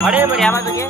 अरे बरे आवाज तुझे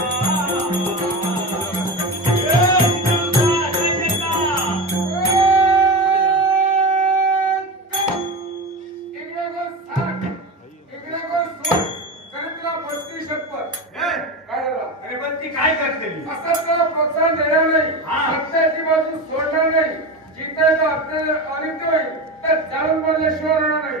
काय करते असं त्याला प्रोत्साहन देणार नाही सत्याची बाजू सोडणार नाही जिथे अनित्य होईल तर जाऊन बोलल्याशिवाय राहणार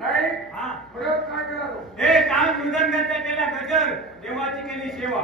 नाही पुढे काय केला हे काम मृदंगाचा केला गजर देवाची केली सेवा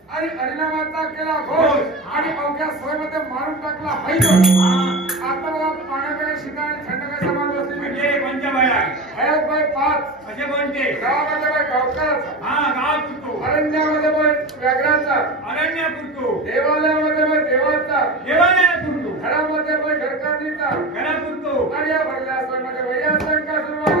आणि हरिनामाचा केला घोष आणि अवघ्या सोयीमध्ये मारून टाकला हैद आता बघा पाण्याकडे शिकायला थंडकाय समान बसली म्हणजे पंचबाया हयात बाई 5 असे कोणते गावामध्ये बाई गावकर गाव पुरतो अरण्यामध्ये बाई व्याघ्राचा अरण्य पुरतो देवालयामध्ये बाई देवाचा देवालय पुरतो घरामध्ये बाई घरकांनीचा घरा पुरतो आणि या भरल्या सोयीमध्ये वैया संख्या सुरुवात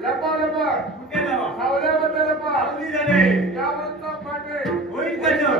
लपा लपा कुठे जावा सावल्यामध्ये लपा सावली झाले यावरचा पाटे होईल कसं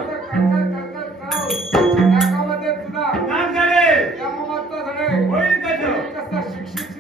नाकामध्ये तुला नाक झाले यामागचा झाडे होईल कसं कसं शिक्षित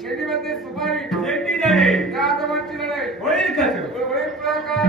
शेतीमध्ये सुपारी शेती झाले त्या आजोबांची लढाई होईल कसं होईल प्रकार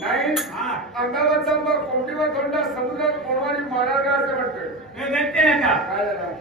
नाही अंगावरचा कोंडीवर धोंडा समुद्रात कोणवारी मारायला असं म्हणतोय हे देखते नका काय झालं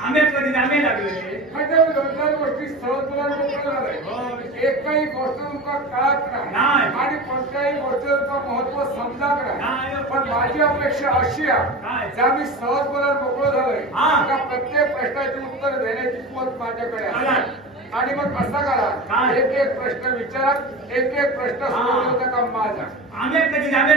आंबे कधी आंबे लागले म्हणजे दोन गोष्टी सहज तुला मोकळं झालंय एकही गोष्ट तुमका कळत नाही आणि कोणत्याही गोष्टीचं महत्व समजत नाही पण माझी अपेक्षा अशी आहे ज्या मी सहज बोलायला मोकळं झालोय त्या प्रत्येक प्रश्नाची उत्तर देण्याची किंमत माझ्याकडे आहे आणि मग असं करा एक एक प्रश्न विचारा एक एक प्रश्न सोडवण्याचं काम माझा आंबे कधी आंबे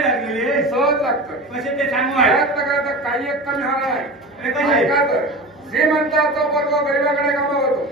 लागलेले सहज लागतोय कसे ते सांगू प्रयत्न करायचा काही एक कमी होणार आहे काय तर श्रीमंताचा वर्ग गरीबाकडे कामा होतो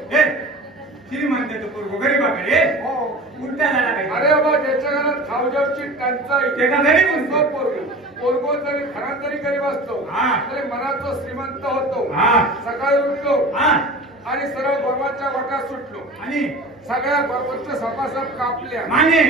श्रीमंताचा वर्ग गरीबाकडे हो उलटा झाला काही अरे बाबा ज्याच्या घरात खावजावची टंचाई त्याचा गरीब असतो पोरगो जरी खरा तरी गरीब असतो तरी मनात श्रीमंत होतो सकाळी उठलो आणि सरळ गोरवाच्या वाटात सुटलो आणि सगळ्या गोरवांच्या सपासप कापल्या माने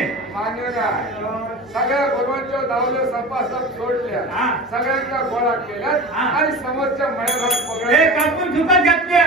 सगळ्या गोरवांच्या धावल्या सपासप सोडल्या सगळ्यांच्या गोळा केल्या आणि समोरच्या मळ्यात पकडले कापून सुकत घातल्या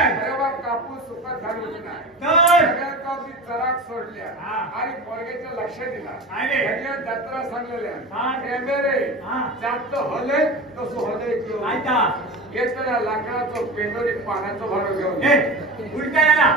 कापून सुकत घालून तर सगळ्यांचा चराक सोडल्या आणि पोरग्याच्या लक्ष दिला जत्रा सांगलेल्या रे जास्त हले तसं हले येताना लाकडाचं पेंडोरी पाण्याचं भारो घेऊन उलटा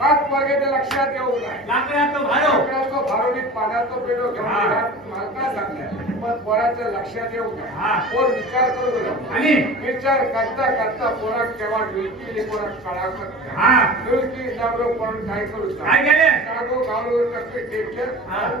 पाच वर्गाच्या लक्षात येऊ नये लाकडाचं भारोनी पाण्याचं पेंडो घेऊन मालका सांगल्या पण पोराच्या लक्षात येऊ नये पोर विचार करू आणि विचार करता करता पोरा केव्हा डुलकी पोरा काळा करता डुलकी जाबरो पण काय करू काय केले कागो गावलो टक्के टेक्चर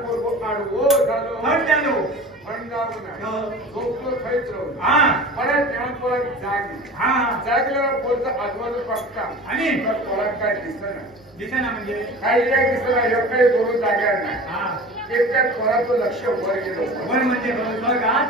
पोरगो काढवो झालो हट झालो झोपलो थैच राहून बऱ्याच ज्ञान पोरा जागल्यावर पोरचा आजूबाजू बघता आणि पोरात काय दिसेना म्हणजे काही दिसत काही दोन जाग्या नाही एक पोराचं लक्ष वर गेलं वर म्हणजे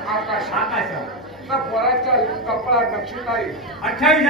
आकाश पोराच्या कपडा दक्षिणाई 28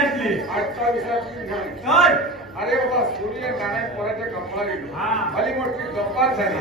तर अरे बाबा सूर्य नारायण पोराच्या कपडा गेलो भली मोठी गप्पा झाली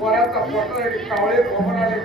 पोराचा पोटर कावळे कोमर आले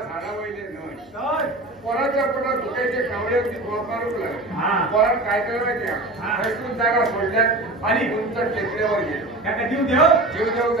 झाडावहिले नाही पोराच्या पोटात दुखायचे कावळे पोरात काय केलं माहिती जागा सोडल्यात आणि उंच टेकडीवर गेलो जीव जाऊ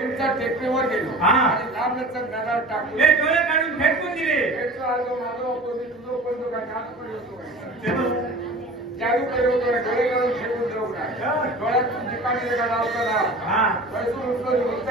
उंच टेकडीवर गेलो आणि लांबलचक नजर टाकून फेकून दिले जादू केलं होतं डोळे काढून फेकून देऊ नये डोळ्यातून ठिकाणी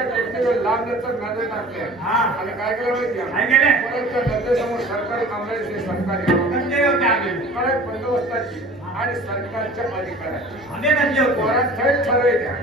टेक्निकल लांबलचक नजर टाकले आणि काय केलं माहिती नजरेसमोर सरकारी कामगारांची सरकारी कडक बंदोबस्ताची आणि सरकारच्या अधिकाऱ्याची पोरात थेट ठरवायच्या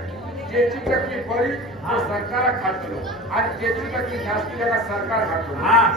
ज्याची टक्के बरी तो सरकार खातो आणि ज्याची टक्के जास्त जगा सरकार खातो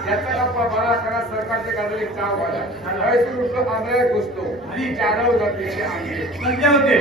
याचा नफा बरा करा सरकारचे गाजले चाव वाला उठलो आंधळ्या घुसतो आणि चारव जातीचे आंधळे होते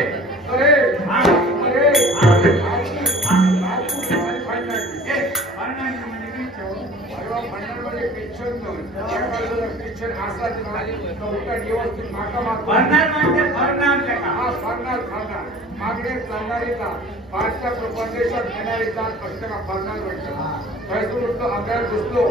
मागणे चालणारीचा पाचच्या प्रदेशात घेणारीचा कष्ट फरणार म्हणतात आंब्यात घुसलो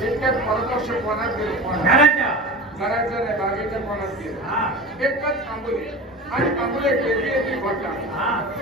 इतक्यात परमोक्ष कोणात गेलो घराच्या घराच्या नाही बागेच्या कोणात गेलो एकच आंबोली आणि आंबोली केली येते घोटा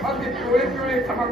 मग ती पिवळी पिवळी धमक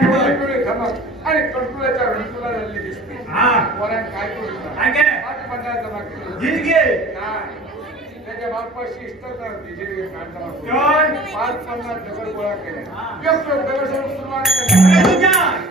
पिवळी पिवळी धमक आणि कंटुळ्याच्या रंतुला झालेली दिसते पोरान काय करू काय केलं 8-15 जमा केली जिरगे नाही त्याच्या बापाशी इष्टता होती जिरगे काढताना कोण 5-50 दगड गोळा केले एक दगड सुरुवात केली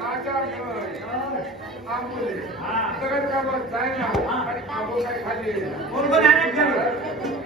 माझ्या आंबोली दगड कामात जायना आणि आंबो काय खाली कोण कोण आले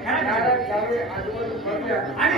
घरात चालू आजूबाजू भरल्या आणि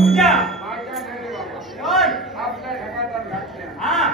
तुझ्या माझ्या नाही बाबा कोण आपल्या ढगात घातल्या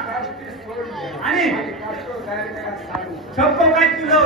काष्टी सोडली आणि काष्टो जायला गेला साडू छप्पो काय तुलो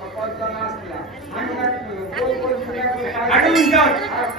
कपालचा नाचला गोल गोल फिरल्या अडून जाऊ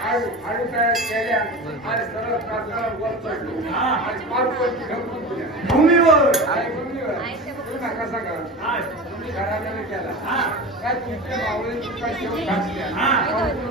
हाडू काय केल्या आणि सरळ कासला वर चढलो आणि पारपट ढकलून दिल्या भूमीवर आणि भूमीवर तू नका सांगा तुम्ही घराकडे गेला काय तुमच्या मावळे तुमच्या जेवण घातल्या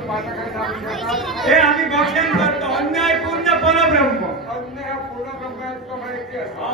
पाटा काय दाबून देतात हे आम्ही भक्षण करतो अन्याय पूर्ण परब्रह्म अन्य हा पूर्ण ब्रह्माचा माहिती असतो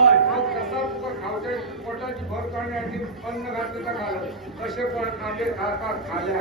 कसा तुका खावच्या पोटाची भर करण्यासाठी अन्न घातलं तर खाल्लं कसे पण कांदे खातात खाल्या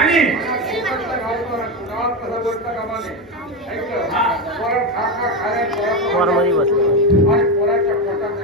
आणि गावात कसा बोलता कामाने ऐकलं पोरा खा खाल्या आणि पोराच्या पोटात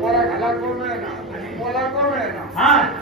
पोरा घाला कोण मिळेना पोला कोण मिळेना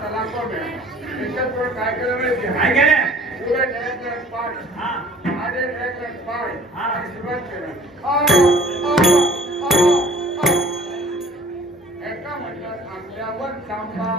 त्याला कोण मिळेना त्याच्यात काय केलं माहिती काय केलं पुढे डायरेक्ट पाय आधे डायरेक्ट पाय आणि सुरुवात केलं एका म्हणतात आपल्यावर थांबा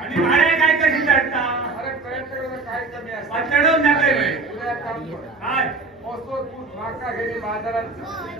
आणि मारे काय कशी चढता अरे प्रयत्न करणं काय कमी असतं चढवून जाते उद्या काम कर काय पोचतो तू माका गेली बाजारात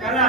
चला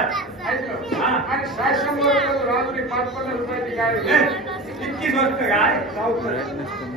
ऐकलं आणि 600 रात्री 5-50 रुपयाची गाडी इतकी स्वस्त काय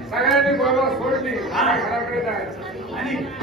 सगळ्यांनी गोवा सोडली घराकडे जायचं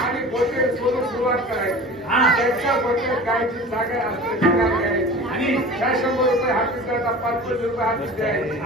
आणि गोटे सोडून सुरुवात करायची त्याच्या गोटे गायची जागा असते शिकार घ्यायची आणि 600 रुपये हाती करता 5-5 रुपये हाती द्यायचे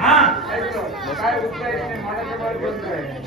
ऐकलं काय उचलायचे मानाच्या माल घेऊन जायचे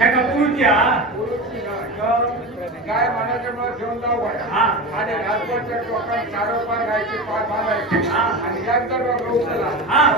गाय मानाच्या माल घेऊन जाऊ आणि राजवाच्या टोकात चारोपार गायचे पाय बांधायचे आणि एकदा डोकं उचलला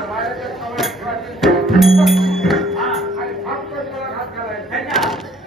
मानाच्या कवळ्यात आणि फक्त त्याला हात घालायचा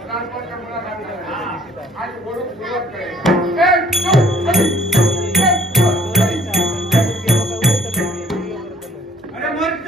लहानपणच्या मुलात हात घालायचा आणि वरून सुरुवात करायची अरे मस्त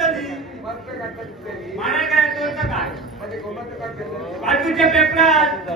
मारा काय तोडतं काय म्हणजे गोमंत काय केलं बाजूच्या पेपरात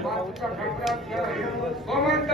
गोमंत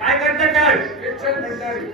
काय करता काय शिक्षण भंडारी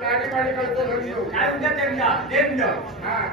गाडी गाडी करतो धंदो काय म्हणतात त्यांना देंड काय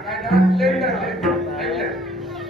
लेंडर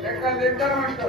एका लेंडर म्हणतो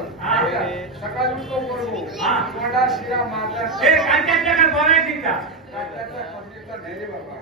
सकाळी उठतो करतो मोठा शिरा मारला हे कांट्याच्या का बोलायची का काट्याचा पत्नीचा नेले बाबा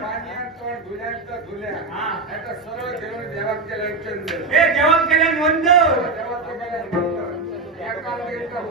पाण्यात तोंड धुल्याचं धुल्या आता सरळ घेऊन देवात केलं चंद्र हे जेवण केलं वंद देवाचं केलं एका लेंडर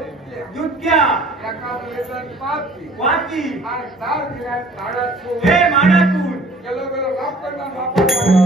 दुधक्या एका लेंडर पाती वाती आणि दार दिल्या झाडात हे माडातून गेलो गेलो राप करणार बापा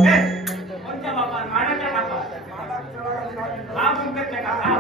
हे कोणत्या बापा माडाच्या बापा हा मुंबईच्या काका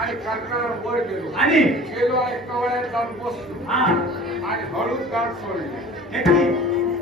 आणि काकावर वर गेलो आणि गेलो आणि कवळ्यात जाऊन बसलो आणि हळूच गाठ सोडली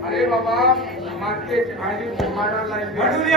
अरे बाबा मातीची भाजी मारायला लागली खडूले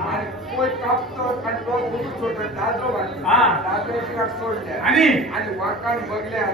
आणि कोण कापतो आणि तो खूप छोटा दाजो घातला दाजोची गाठ सोडल्या आणि वाकाण बघल्या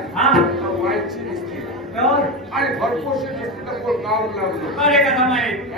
व्हायची दिसली आणि भरपूरशी दिसली तर कोण गाव लावलं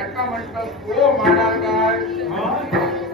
एका म्हणतात ओ माडा गाय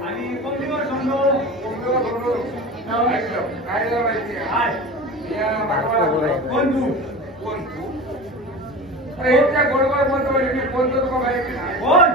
आणि कोंबडीवर समजो काय माहिती कोण तू कोण तू अरे इतक्या गोडगोड म्हणतो मी कोणतं तुका माहिती नाही कोण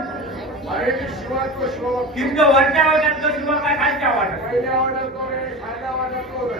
अरे मी शिवाचं शोभ किंवा वरच्या वाट्यातलं शिवा काय खालच्या वाटत पहिल्या वाटतो रे खायला वाटतो रे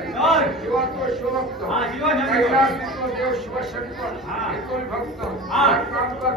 शिवाचं शोभतो देव शिवशंकर एकूण भक्त काम कर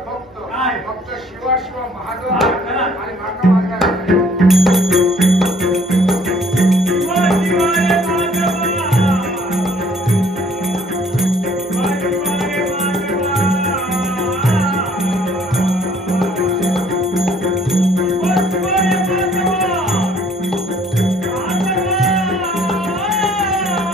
फक्त शिवा शिवा महादेव आणि माका मार्गा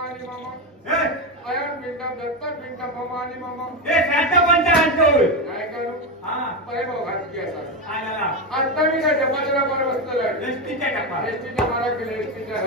आणि मामा ए अयम पिंडम दत्ता पिंड ममा आणि मामा ए सात पंचांतो काय करू हां पै भाऊ घातली असा आला आता मी काय जपाच्या वर बसतोय एसटीच्या टप्पा एसटीच्या मारा केले एसटीच्या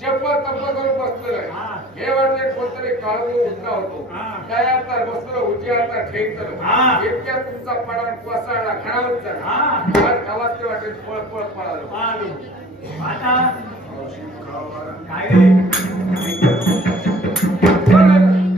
जप तप करून बसतोय हां हे वाटले कोणतरी काळू उठला होतो काय आता बसलो उजी आता ठेक तर इतक्या तुमचा पडा कोसळला खणावत तर आज गावात ते वाटेल पळ पळ पळालो आता काय रे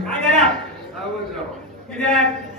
काय करा सावध राहा किती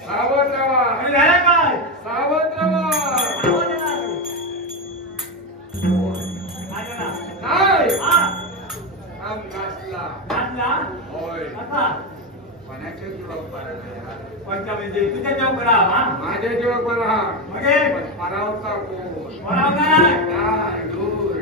सावध राहा झाला काय सावध राहा नाही आम नाचला होय पाण्याच्या जीवावर पारा पंचा म्हणजे तुझ्या जेव्हा करा माझ्या जीवावर पारा म्हणजे पारावता कोण काय दूर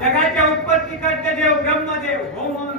जगाच्या उत्पत्ती करते देव ब्रह्मदेव हो म्हणून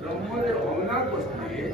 ब्रह्मदेव होणार बसते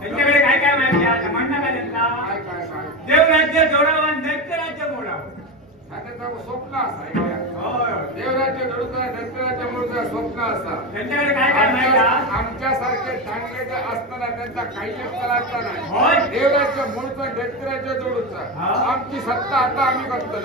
त्यांच्याकडे काय काय माहिती आहे म्हणणं काय त्यांचा देव राज्य जोडावं आणि दैत्य राज्य मोडावं स्वप्न असा देवराज्य जोडून दैत्यराज्य मोडून स्वप्न असा त्यांच्याकडे काय काय माहिती आमच्यासारखे चांगले जे असताना त्यांचा काही करायचा नाही देवराज्य मोडून दैत्यराज्य जोडूचा आमची सत्ता आता आम्ही करतो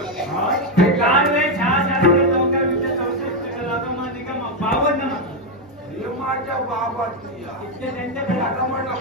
माझ्या बाबाची त्यांच्याकडे आता म्हणलं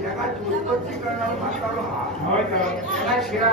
जगाची उत्पत्ती करणार म्हातारा शिरा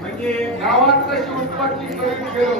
म्हणजे गावात तशी उत्पत्ती करून गेलो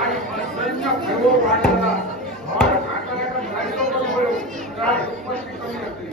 आणि खर्व वाढला उत्पत्ती कमी होती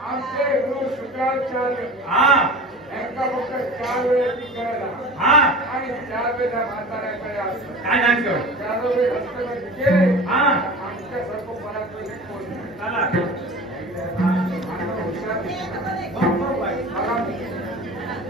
आमचे गुरु शुक्राचार्य यांना फक्त 4 वेळेची गरज आणि 4 वेळेला म्हाताऱ्याकडे असतं काय सांगतो 4 वेळेस हस्तगत केले आमच्या सर्व पराक्रमी कोण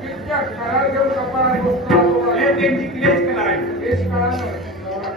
इतक्या करार घेऊन कपाळात बसतो त्यांची क्लेश करावी क्लेश करावं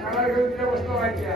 करार घेऊन त्या वस्तू व्हायच्या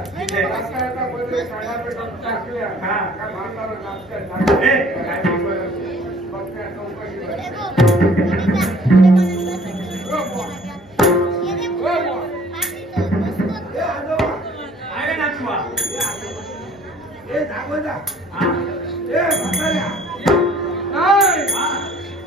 आता पहिले काढापेटा टाकल्या का म्हातारा नाचत्या बघत्या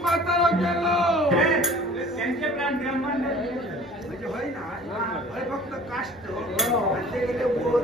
म्हातारा गेलो त्यांचे प्राण ब्रह्मांड म्हणजे होय ना फक्त काष्ट ते गेले बोर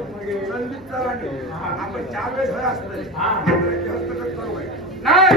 संदीप चव्हाणे आपण 4 वेळेस होय असतं हस्तगत करू नाही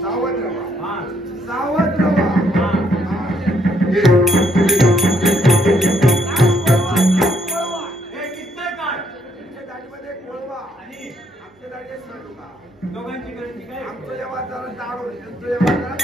सावध रहा सावध रहा दाढीमध्ये कोळवा आणि आमच्या दाढीत सडुका दोघांची गरज काय आमचं जेव्हा जरा दारू त्यांचं जेव्हा जरा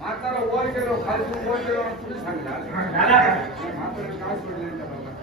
म्हातारा वर गेलो खालून वर गेलो तुम्ही सांगा म्हातारा काय सोडले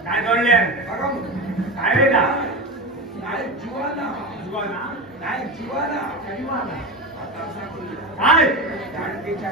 काय जोडले बघा काय रे ना काय जीवाना जीवाना काय जीवाना जीवाना आता सांगतो काय दांडीच्या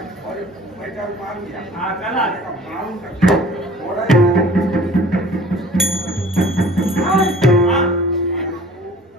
पैशावर मारून घ्या चला मारून टाकतो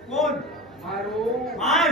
कोण मारू मार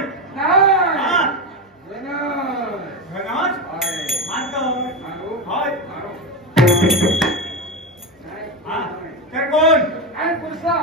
तर कोण काय खुर्सा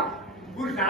खुर्सा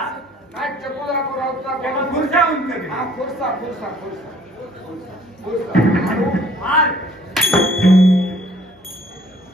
काय चकोला पुरवता खुर्सा उंच हा खुर्सा खुर्सा खुर्सा खुर्सा मारू मार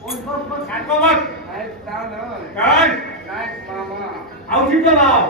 कोण बघ बघ सारखं बघ काय तान काय काय मामा औषध भाव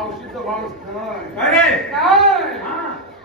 औषध भाव अरे काय हा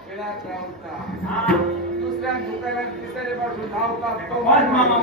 केला धावता हा दुसऱ्या दुकानात तिसऱ्या बाजू धावता तो बॉस मामा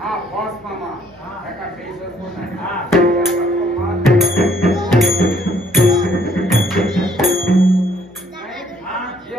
हा बॉस मामा एका टेसर कोण आहे हा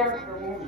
एक प्रमुख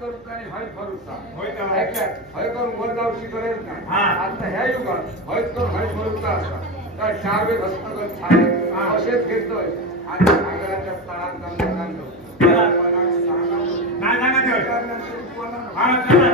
करू काय आणि हय फरुचा होय तर. ऐकल्यात हय करून वर जाऊची गरज नाही हा. आता ह्या युगात हय करून हय फरुचा असा तर 4 वेळ हस्तगत झाले हा. असेच घेतोय आणि सागराच्या तळात जाऊन चला. सांगा काय सांगा ते? विचारल्यानंतर कोणाला हा चला